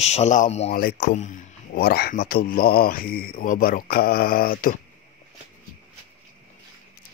Assalamualaikum warahmatullahi wabarakatuh.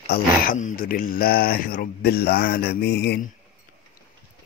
Alhamdulillahi rabbil alamin.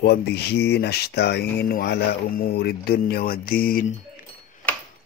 Wabihi nasta'inu ala umurid dunya waddin.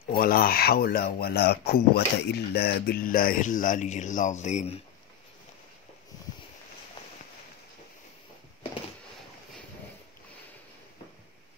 Wala hawla wala quwwata illa billahil aliyyil azim.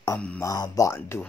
Amma ba'du.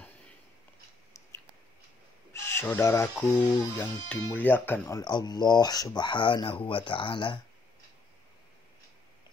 Saudaraku yang dimuliakan oleh Allah Subhanahu wa ta'ala,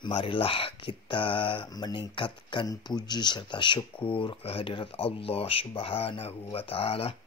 marilah kita meningkatkan puji serta syukur kehadirat Allah Subhanahu wa ta'ala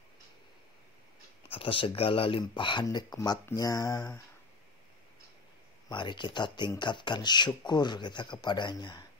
atas segala limpahan nikmatnya. Mari kita tingkatkan syukur kita kepadanya.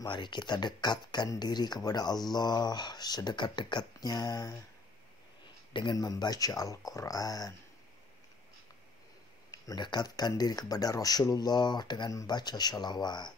Mari kita dekatkan diri kepada Allah sedekat-dekatnya dengan membaca Al-Quran. Mendekatkan diri kepada Rasulullah dengan membaca sholawat.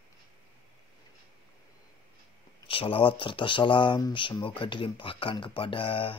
Sholawat serta salam semoga dilimpahkan kepada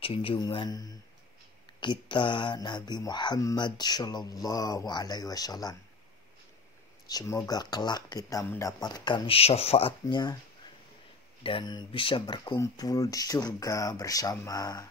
junjungan kita Nabi Muhammad Sallallahu Alaihi Wasallam. Semoga kelak kita mendapatkan syafaatnya dan bisa berkumpul di surga bersama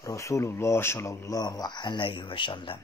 Rasulullah Shallallahu Alaihi Wasallam.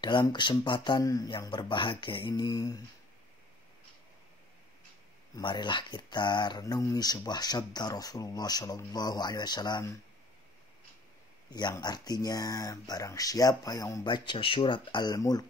Dalam kesempatan yang berbahagia ini, marilah kita renungi sebuah sabda Rasulullah Shallallahu Alaihi Wasallam yang artinya barang siapa yang membaca surat Al-Mulk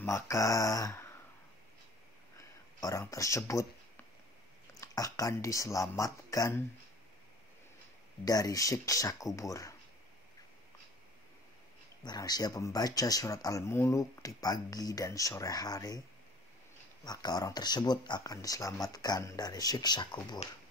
maka orang tersebut akan diselamatkan dari siksa kubur. Barang siapa membaca surat Al-Mulk di pagi dan sore hari, maka orang tersebut akan diselamatkan dari siksa kubur.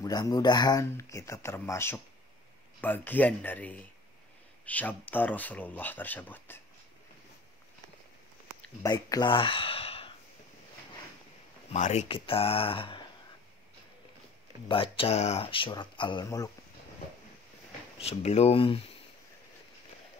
Mudah-mudahan kita termasuk bagian dari sabda Rasulullah tersebut. Baiklah, mari kita baca surat Al-Mulk sebelum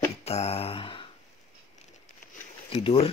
kita tidur.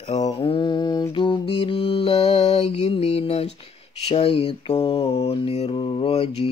A'udzu billahi minasy syaithanir rajim.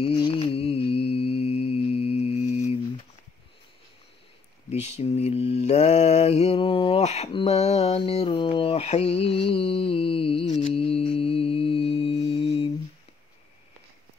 Bismillahirrahmanirrahim.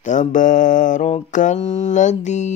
Tabarakalladzi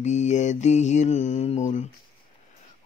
biyadihil mulk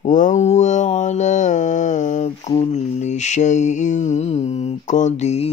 wa huwa ala kulli syai'in qadir.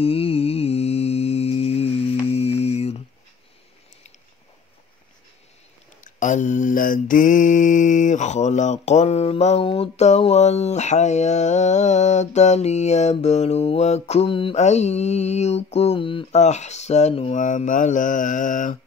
Alladzi khalaqal mauta wal hayata liyabluwakum ayyukum ahsanu amala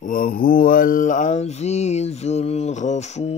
wa huwal azizul ghafur.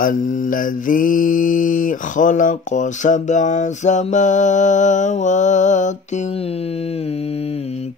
Alladzi khalaqa sab'a samawatin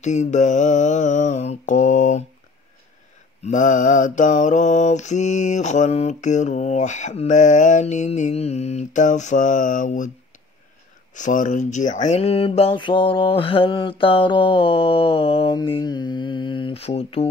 tibaqa ma tara fi khalqir rahmani min tafawut farji'il basara hal tara min futur.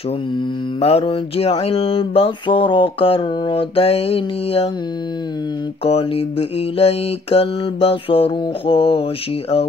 Summa rji'il basara karrataini yanqalib ilaikal basaru khashi'an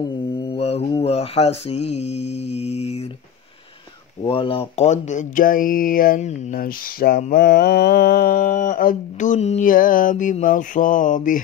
wa huwa hasir. Walaqad zayyana as-samaa'a ad-dunya bimasabih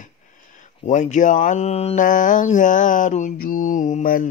wa ja'alnaha rujuman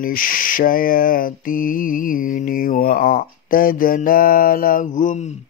lisyayatini wa a'tadna lahum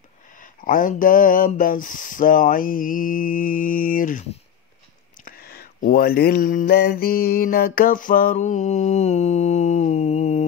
'adabas sa'ir. وللذين كفروا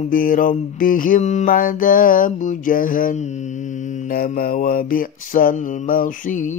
بربهم عذاب جهنم وبئس المصير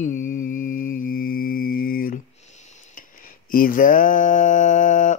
إذا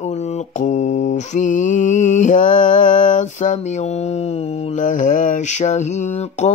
ألقوا فيها سمعوا لها شهيقا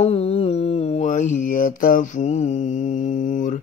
وهي تفور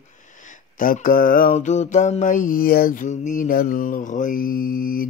تكاد تميز من الغيظ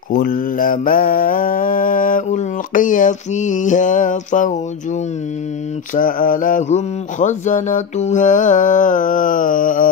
كلما ألقي فيها فوج سألهم خزنتها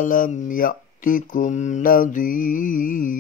ألم يأتكم نذير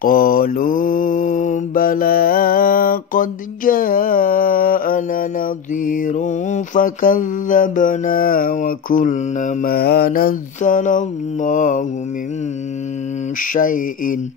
قالوا بلى قد جاءنا نذير فكذبنا وقلنا ما نزل الله من شيء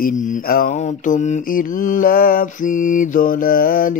إن أنتم إلا في ضلال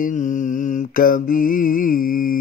كبير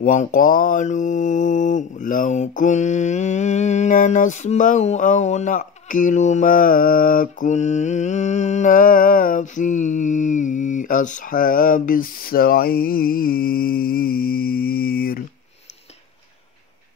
وقالوا لو كنا نسمع أو نعقل ما كنا في أصحاب السعير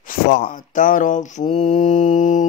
فاعترفوا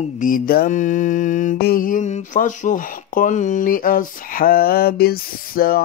بذنبهم فسحقا لأصحاب السعير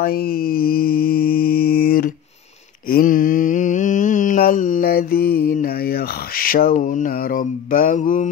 إن الذين يخشون ربهم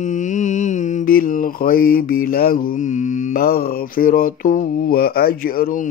بالغيب لهم مغفرة وأجر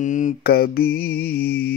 كبير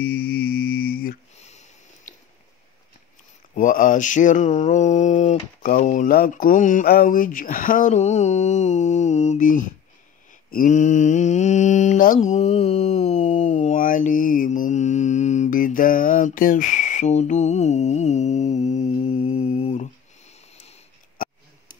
وأسروا قولكم أو اجهروا به إنه عليم بذات الصدور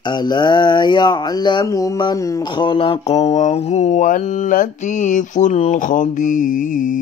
ألا يعلم من خلق وهو اللطيف الخبير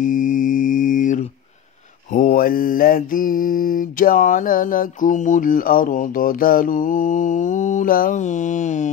هو الذي جعل لكم الأرض ذلولا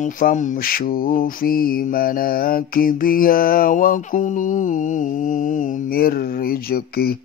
فامشوا في مناكبها وكلوا من رزقه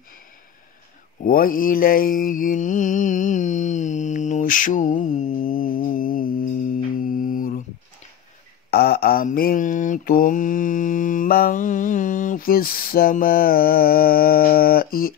وإليه النشور أأمنتم من في السماء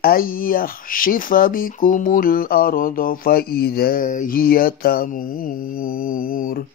أن يخسف بكم الأرض فإذا هي تمور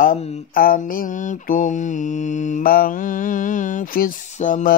أم أمنتم من في السماء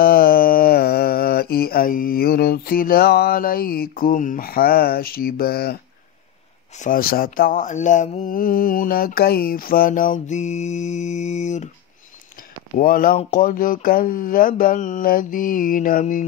أن يرسل عليكم حاسبا فستعلمون كيف نذير ولقد كذب الذين من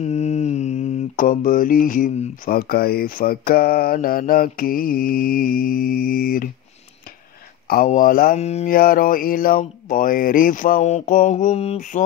قبلهم فكيف كان نكير أولم يروا إلى الطير فوقهم صافات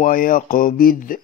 ويقبض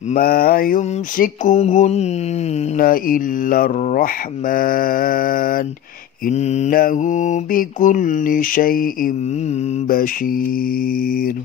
ما يمسكهن إلا الرحمن إنه بكل شيء بصير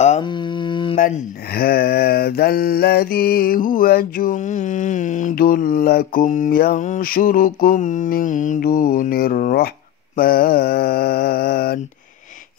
أمن هذا الذي هو جند لكم ينشركم من دون الرحمن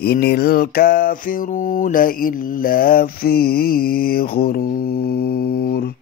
إن الكافرون إلا في غرور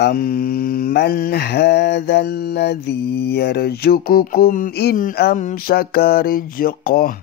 أمن هذا الذي يرزقكم إن أمسك رزقه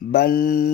بل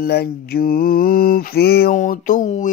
لجوا في عتو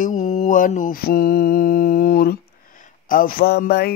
ونفور أفمن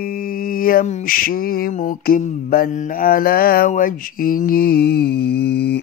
يمشي مكبا على وجهه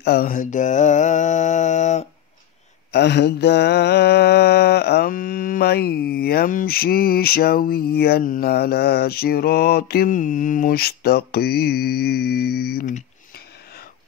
أهدى أمن يمشي سويا على صراط مستقيم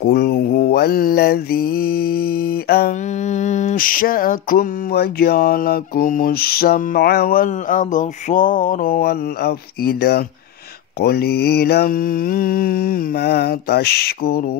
قل هو الذي أنشأكم وجعلكم السمع والأبصار والأفئدة قليلا ما تشكرون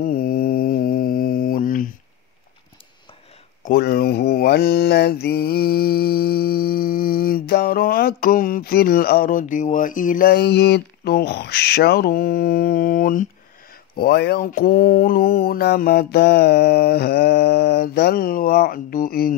قل هو الذي ذرأكم في الأرض وإليه تحشرون ويقولون متى هذا الوعد إن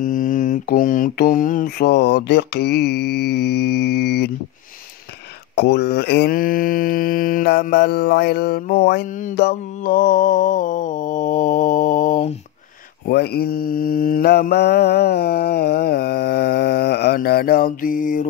كنتم صادقين قل إنما العلم عند الله وإنما أنا نذير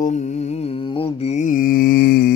مبين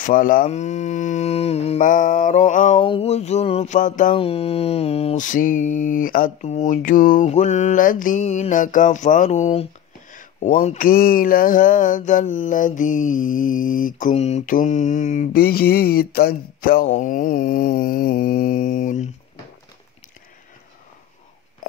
فلما رأوه زلفة سيئت وجوه الذين كفروا وقيل هذا الذي كنتم به تدعون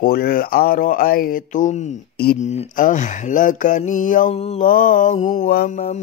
قل أرأيتم إن أهلكني الله ومن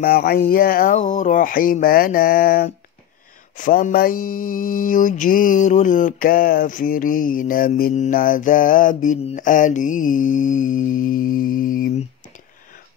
معي أو رحمنا فمن يجير الكافرين من عذاب أليم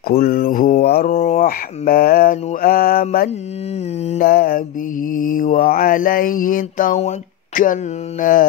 قل هو الرحمن آمنا به وعليه توكلنا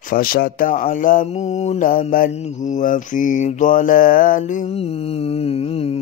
فستعلمون من هو في ضلال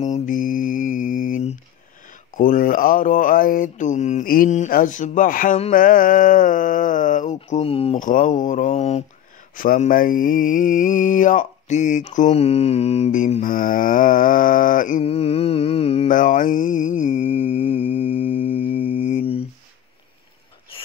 مبين قل أرأيتم إن أصبح ماؤكم غورا فمن يأتيكم بماء معين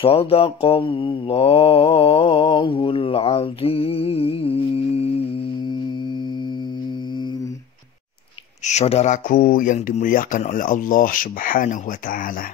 صدق الله العظيم. Saudaraku yang dimuliakan oleh Allah Subhanahu wa Ta'ala,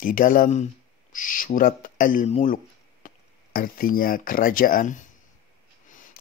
di dalam surat Al-Mulk, artinya kerajaan,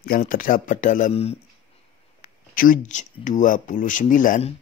yang terdapat dalam juz 29,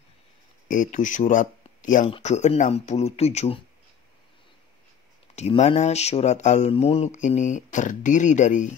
yaitu surat yang ke-67, di mana surat Al-Mulk ini terdiri dari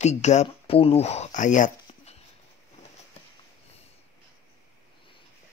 30 ayat.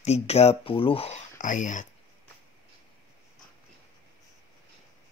30 ayat.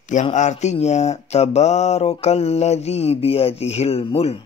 Yang artinya tabarakalladzi biyadihil mulk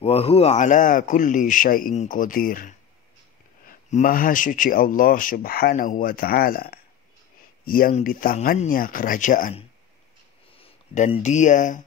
wa huwa ala kulli syai'in qadir. Maha suci Allah Subhanahu wa Ta'ala yang di tangannya kerajaan dan Dia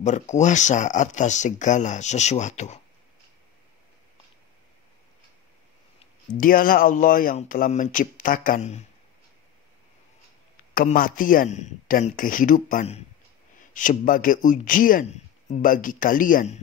berkuasa atas segala sesuatu. Dialah Allah yang telah menciptakan kematian dan kehidupan sebagai ujian bagi kalian,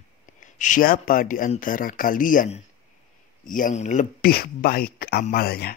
siapa di antara kalian yang lebih baik amalnya.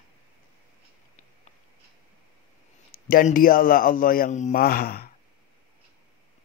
Dan Dialah Allah yang maha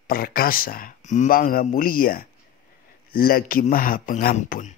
perkasa, maha mulia, lagi maha pengampun.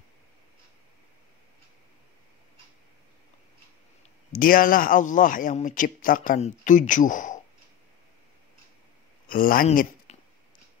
Dialah Allah yang menciptakan 7 langit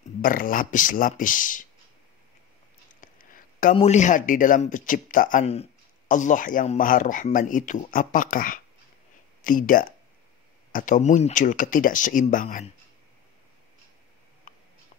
berlapis-lapis. Kamu lihat di dalam penciptaan Allah yang Maha Rahman itu, apakah tidak atau muncul ketidakseimbangan?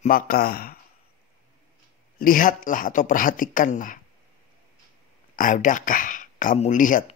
Maka lihatlah atau perhatikanlah, adakah kamu lihat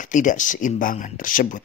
ketidakseimbangan tersebut?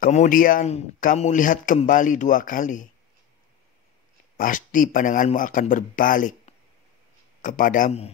Kemudian kamu lihat kembali 2 kali. Pasti pandanganmu akan berbalik kepadamu.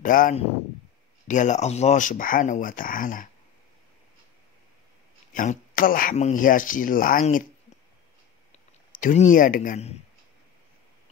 Dan Dialah Allah Subhanahu wa Ta'ala yang telah menghiasi langit dunia dengan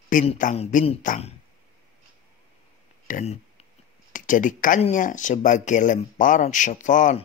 bintang-bintang dan dijadikannya sebagai lemparan syaitan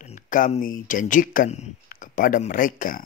dan kami janjikan kepada mereka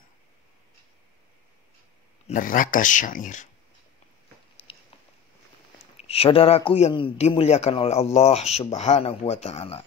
neraka syair. Saudaraku yang dimuliakan oleh Allah Subhanahu wa ta'ala,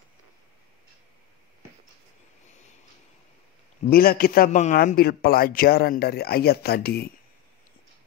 bila kita mengambil pelajaran dari ayat tadi,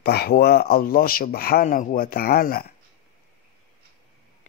bahwa Allah Subhanahu wa ta'ala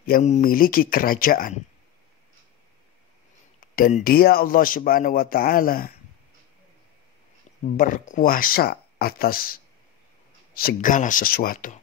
yang memiliki kerajaan, dan Dia Allah Subhanahu wa ta'ala berkuasa atas segala sesuatu.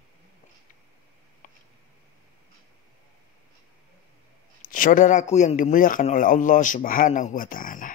Saudaraku yang dimuliakan oleh Allah Subhanahu wa ta'ala,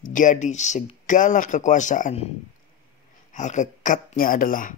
jadi segala kekuasaan hakikatnya adalah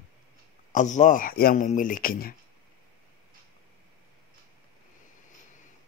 Allah yang memilikinya.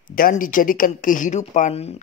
Dan dijadikan kehidupan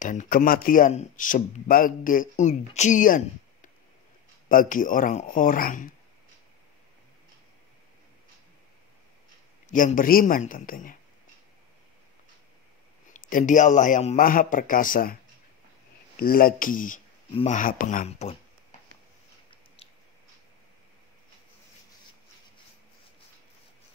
dan kematian sebagai ujian bagi orang-orang yang beriman tentunya. Dan Dia Allah yang maha perkasa lagi maha pengampun.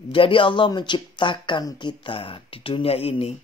Jadi Allah menciptakan kita di dunia ini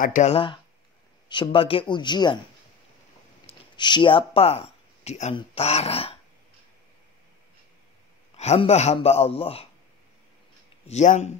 adalah sebagai ujian. Siapa di antara hamba-hamba Allah yang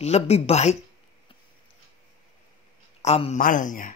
lebih baik amalnya,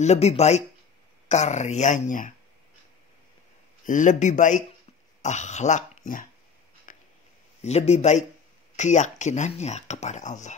lebih baik karyanya, lebih baik akhlaknya, lebih baik keyakinannya kepada Allah,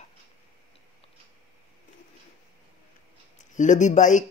lebih baik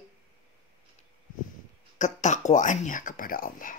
ketakwaannya kepada Allah.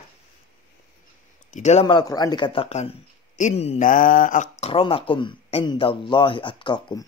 Di dalam Al-Quran dikatakan, Inna akramakum indallahi atqakum.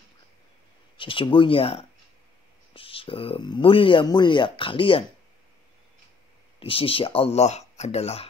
Sesungguhnya semulia-mulia kalian di sisi Allah adalah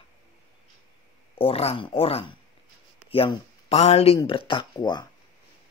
orang-orang yang paling bertakwa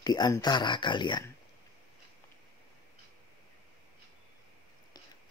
di antara kalian.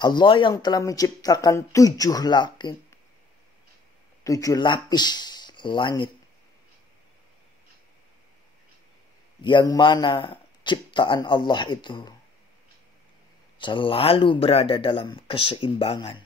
Allah yang telah menciptakan 7 langit, 7 lapis langit, yang mana ciptaan Allah itu selalu berada dalam keseimbangan.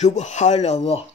Subhanallah,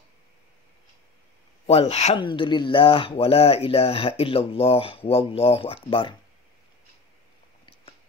walhamdulillah, wala ilaha illallah, wallahu akbar,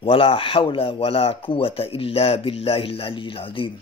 wala hawla wala quwata illa billahil aliyyil azim.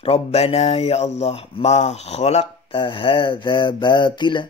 Rabbana ya Allah, ma khalaqta hadza batila,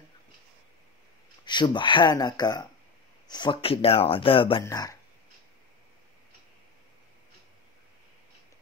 subhanaka faqina adzabannar.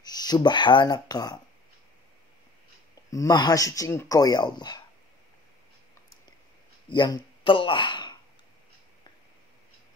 Subhanaka, maha suci Engkau ya Allah, yang telah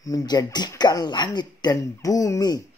menjadikan langit dan bumi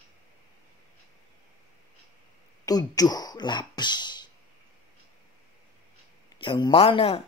7 lapis, yang mana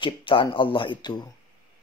ciptaan Allah itu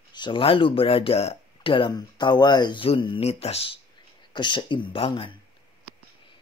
selalu berada dalam tawazunitas, keseimbangan,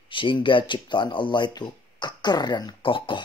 sehingga ciptaan Allah itu kekar dan kokoh.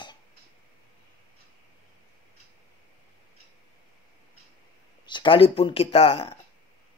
Sekalipun kita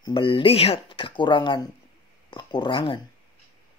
melihat kekurangan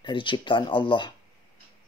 dari ciptaan Allah,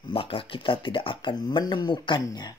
maka kita tidak akan menemukannya.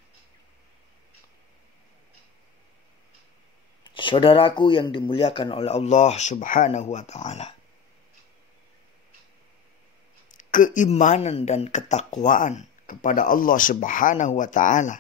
Saudaraku yang dimuliakan oleh Allah Subhanahu wa ta'ala, keimanan dan ketakwaan kepada Allah Subhanahu wa ta'ala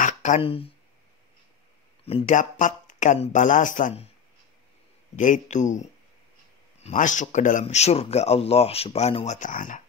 akan mendapatkan balasan, yaitu masuk ke dalam surga Allah Subhanahu wa ta'ala.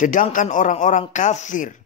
Sedangkan orang-orang kafir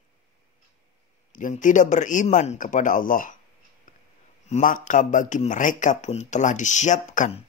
yang tidak beriman kepada Allah, maka bagi mereka pun telah disiapkan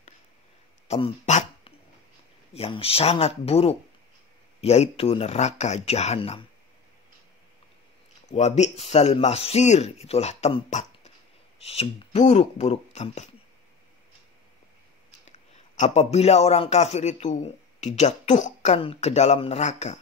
tempat yang sangat buruk, yaitu neraka jahanam. Wa bi'sal masir, itulah tempat, seburuk-buruk tempat. Apabila orang kafir itu dijatuhkan ke dalam neraka,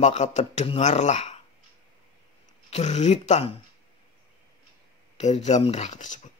maka terdengarlah jeritan dari dalam neraka tersebut.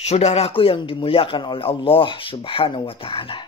Saudaraku yang dimuliakan oleh Allah Subhanahu wa ta'ala,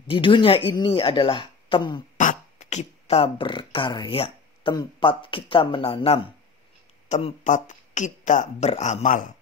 di dunia ini adalah tempat kita berkarya, tempat kita menanam, tempat kita beramal.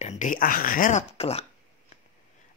Dan di akhirat kelak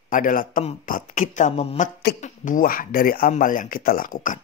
adalah tempat kita memetik buah dari amal yang kita lakukan.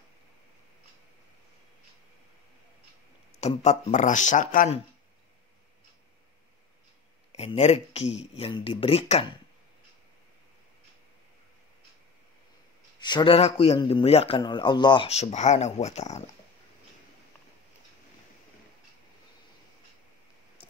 Tempat merasakan energi yang diberikan. Saudaraku yang dimuliakan oleh Allah Subhanahu wa ta'ala,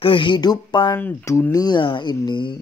kehidupan dunia ini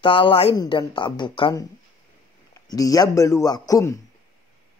tak lain dan tak bukan liyabluwakum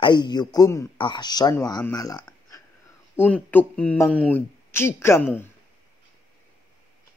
ayyukum ahsanu amala, untuk menguji kamu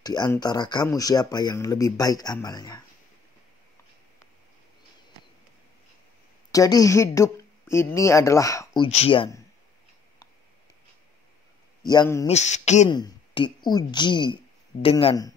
di antara kamu siapa yang lebih baik amalnya. Jadi hidup ini adalah ujian. Yang miskin diuji dengan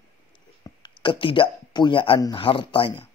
ketidakpunyaan hartanya.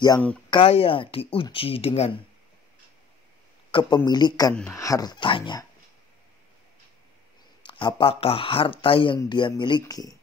Yang kaya diuji dengan kepemilikan hartanya. Apakah harta yang dia miliki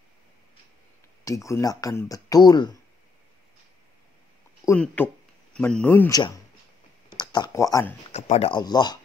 digunakan betul untuk menunjang ketakwaan kepada Allah,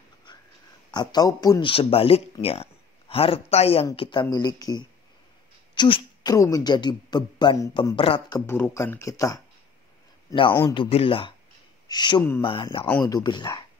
ataupun sebaliknya harta yang kita miliki justru menjadi beban pemberat keburukan kita. Na'udzubillah, summa na'udzubillah.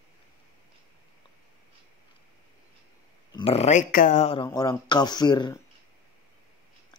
Mereka orang-orang kafir,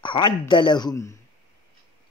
addalahum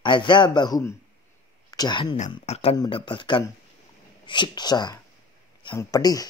azabahum jahannam, akan mendapatkan siksa yang pedih,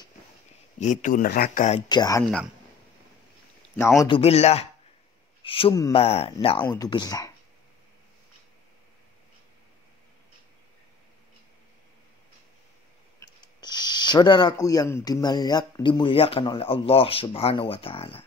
yaitu neraka jahanam. Na'udzubillah, summa na'udzubillah. Saudaraku yang dimuliakan oleh Allah Subhanahu wa ta'ala,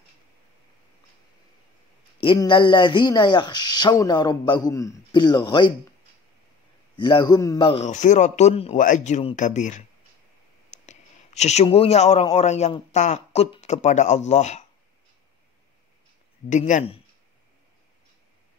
innal ladzina yakhshawna rabbahum bil ghaib lahum maghfiratun wa ajrun kabir. Sesungguhnya orang-orang yang takut kepada Allah dengan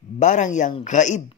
barang yang gaib,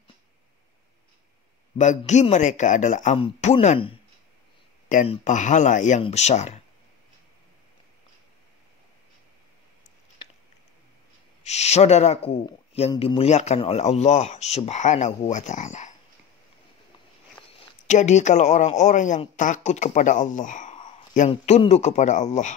bagi mereka adalah ampunan dan pahala yang besar. Saudaraku yang dimuliakan oleh Allah Subhanahu wa ta'ala, jadi kalau orang-orang yang takut kepada Allah, yang tunduk kepada Allah,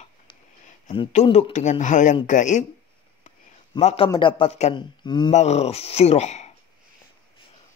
yang tunduk dengan hal yang gaib, maka mendapatkan maghfirah.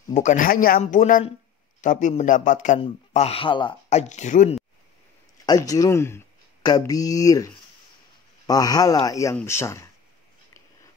Bukan hanya ampunan, tapi mendapatkan pahala, ajrun kabir, pahala yang besar.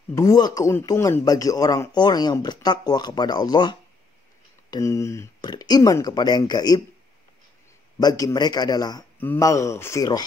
Dua keuntungan bagi orang-orang yang bertakwa kepada Allah dan beriman kepada yang gaib. Bagi mereka adalah maghfirah,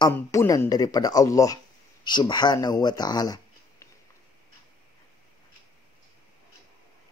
ampunan daripada Allah Subhanahu wa ta'ala.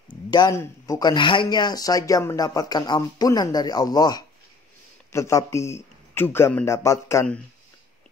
Dan bukan hanya saja mendapatkan ampunan dari Allah, tetapi juga mendapatkan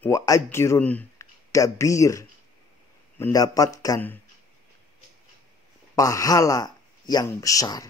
wa ajrun kabir, mendapatkan pahala yang besar.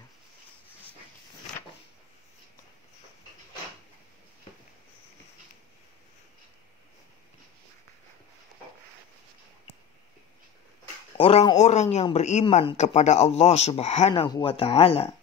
Orang-orang yang beriman kepada Allah Subhanahu wa ta'ala,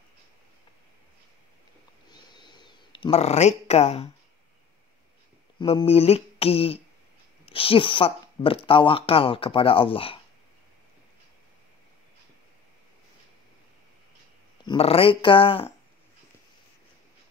mereka memiliki sifat bertawakal kepada Allah. Mereka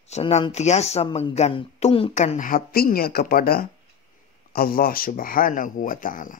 senantiasa menggantungkan hatinya kepada Allah Subhanahu wa ta'ala.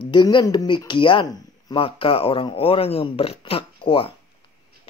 Dengan demikian, maka orang-orang yang bertakwa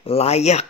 layak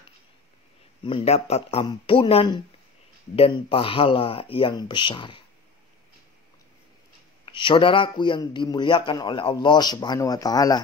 mendapat ampunan dan pahala yang besar. Saudaraku yang dimuliakan oleh Allah Subhanahu wa ta'ala,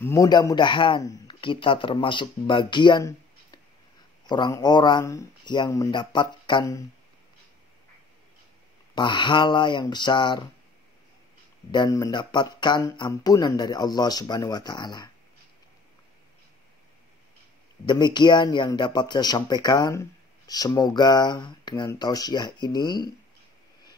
mudah-mudahan kita termasuk bagian orang-orang yang mendapatkan pahala yang besar dan mendapatkan ampunan dari Allah Subhanahu wa ta'ala. Demikian yang dapat saya sampaikan. Semoga dengan tausiah ini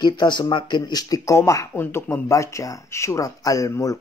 kita semakin istiqomah untuk membaca surat Al-Mulk.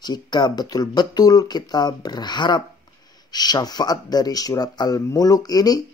Jika betul-betul kita berharap syafaat dari surat Al-Mulk ini,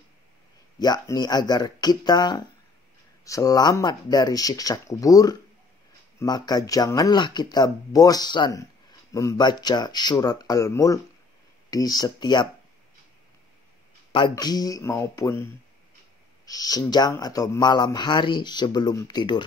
yakni agar kita selamat dari siksa kubur, maka janganlah kita bosan membaca surat Al-Mulk di setiap pagi maupun senjang atau malam hari sebelum tidur.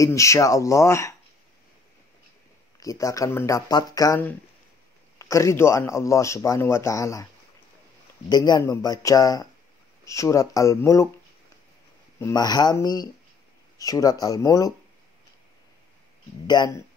Insya Allah kita akan mendapatkan keridhaan Allah Subhanahu wa ta'ala dengan membaca surat Al-Mulk, memahami surat Al-Mulk, dan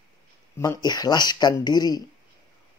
mengikhlaskan diri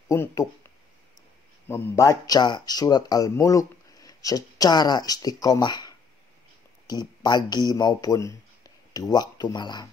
untuk membaca surat Al-Mulk secara istiqomah di pagi maupun di waktu malam.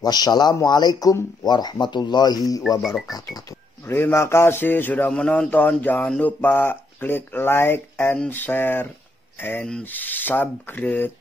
Wassalamualaikum warahmatullahi wabarakatuh. Terima kasih sudah menonton. Jangan lupa klik like and share and subscribe.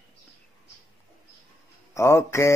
Oke.